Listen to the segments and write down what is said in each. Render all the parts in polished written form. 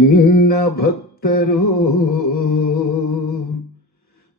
ನಿನ್ನ ಭಕ್ತರು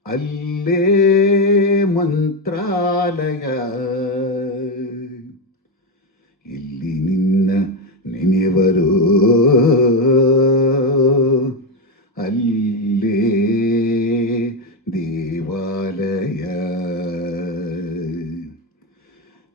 ಅಲ್ಲೇ ಮಂತ್ರಾಲಯ, ಇಲ್ಲಿ ನಿನ್ನ ನೆನೆವರು ಅಲ್ಲೇ ದೇವಾಲಯ.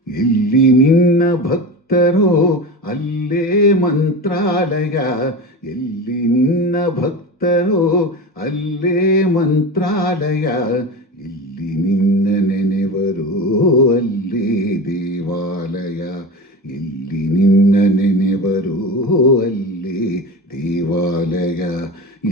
ಇಲ್ಲಿ ನಿನ್ನ ಭಕ್ತರು ಅಲ್ಲೇ ಮಂತ್ರಾಲಯ, ಎಲ್ಲಿ ನಿನ್ನ ಭಕ್ತರು ಅಲ್ಲೇ ಮಂತ್ರಾಲಯ, ಇಲ್ಲಿ ನಿನ್ನ ನೆನೆವರು ಅಲ್ಲೇ ದೇವಾಲಯ, ಇಲ್ಲಿ ನಿನ್ನ ನೆನೆವರು ಅಲ್ಲೇ ದೇವಾಲಯ,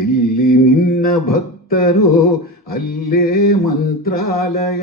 ಇಲ್ಲಿ ನಿನ್ನ ಭಕ್ತರು ಅಲ್ಲೇ ಮಂತ್ರಾಲಯ.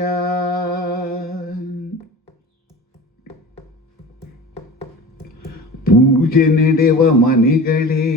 ಪೂಜೆ ನಡೆವ ಮನೆಗಳೇ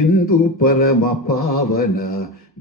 ಎಂದು ಪರಮ ಪಾವನ,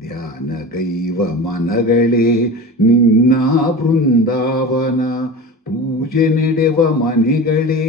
ಧ್ಯಾನಗೈವ ಮನಗಳೇ ನಿನ್ನ ಬೃಂದಾವನ. ಪೂಜೆ ನಡೆವ ಮನೆಗಳೇ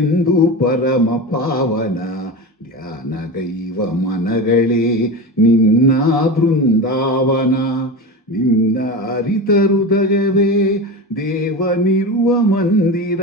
ಎಂದು ಪರಮ ಪಾವನ, ಧ್ಯಾನಗೈವ ಮನಗಳೇ ನಿನ್ನ ಬೃಂದಾವನ. ನಿನ್ನ ಅರಿತ ಹೃದಯವೇ ದೇವನಿರುವ ಮಂದಿರ,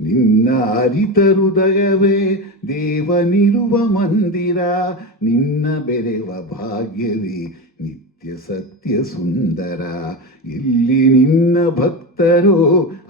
ನಿನ್ನ ಅರಿತ ಹೃದಯವೇ ದೇವನಿರುವ ಮಂದಿರ, ನಿನ್ನ ಬೆರೆವ ಭಾಗ್ಯವೇ ನಿತ್ಯ ಸತ್ಯ ಸುಂದರ. ಇಲ್ಲಿ ನಿನ್ನ ಭಕ್ತರು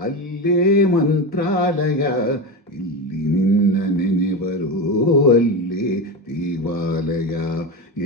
ಅಲ್ಲೇ ಮಂತ್ರಾಲಯ, ಇಲ್ಲಿ ನಿನ್ನ ನೆನೆವರು ಅಲ್ಲೇ ದೇವಾಲಯ,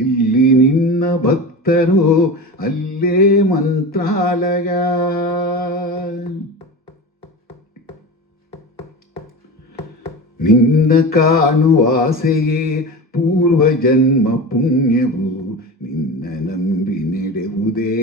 ಇಲ್ಲಿ ನಿನ್ನ ಭಕ್ತರು ಅಲ್ಲೇ ಮಂತ್ರಾಲಯ. ನಿನ್ನ ಕಾಣುವ ಆಸೆಯೇ ಪೂರ್ವ ಜನ್ಮ ಪುಣ್ಯವು, ನಿನ್ನ ನಂಬಿ ನಡೆಯುವುದೇ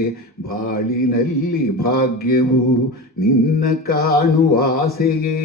ಬಾಳಿನಲ್ಲಿ ಭಾಗ್ಯವು. ನಿನ್ನ ಕಾಣುವ ಆಸೆಯೇ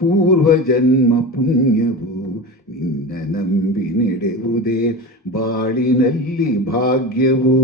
ಪೂರ್ವ ಜನ್ಮ ಪುಣ್ಯವು, ನಿನ್ನ ನಂಬಿ ನಡೆಯುವುದೇ ಬಾಳಿನಲ್ಲಿ ಭಾಗ್ಯವು.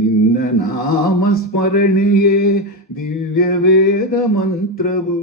ನಿನ್ನ ನಾಮ ಸ್ಮರಣೆಯೇ ದಿವ್ಯ ವೇದ ಮಂತ್ರವು,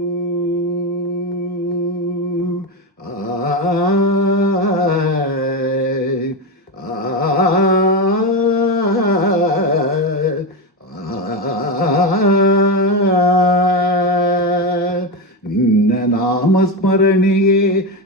ನಿನ್ನ ನಾಮಸ್ಮರಣೆಯೇ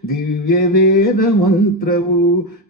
ದಿವ್ಯ ವೇದ ಮಂತ್ರವು.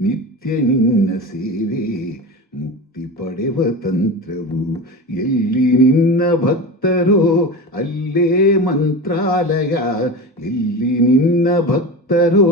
ನಿತ್ಯ ನಿನ್ನ ಸೇವೆ ಮುಕ್ತಿ ಪಡೆವ ತಂತ್ರವು, ಎಲ್ಲಿ ನಿನ್ನ ಭಕ್ತರೋ ಅಲ್ಲೇ ಮಂತ್ರಾಲಯ, ಎಲ್ಲಿ ನಿನ್ನ ಭಕ್ತರೋ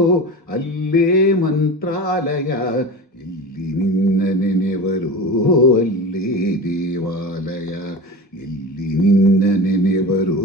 ಅಲ್ಲೇ ಮಂತ್ರಾಲಯ, ಇಲ್ಲಿ ನಿನ್ನ ನೆನೆವರು ಅಲ್ಲೇ ದೇವಾಲಯ, ಇಲ್ಲಿ ನಿನ್ನ ನೆನೆವರು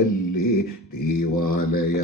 ಅಲ್ಲೇ ದೇವಾಲಯ,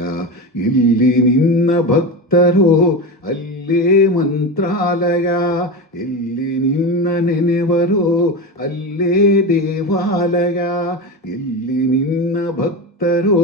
ಇಲ್ಲಿ ನಿನ್ನ ಭಕ್ತರು ಅಲ್ಲೇ ಮಂತ್ರಾಲಯ, ಇಲ್ಲಿ ನಿನ್ನ ನೆನೆವರು ಅಲ್ಲೇ ದೇವಾಲಯ, ಇಲ್ಲಿ ನಿನ್ನ ಭಕ್ತರು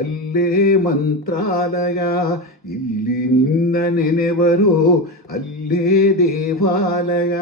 ಅಲ್ಲೇ ಮಂತ್ರಾಲಯ, ಇಲ್ಲಿ ನಿನ್ನ ನೆನೆವರು ಅಲ್ಲೇ ದೇವಾಲಯ.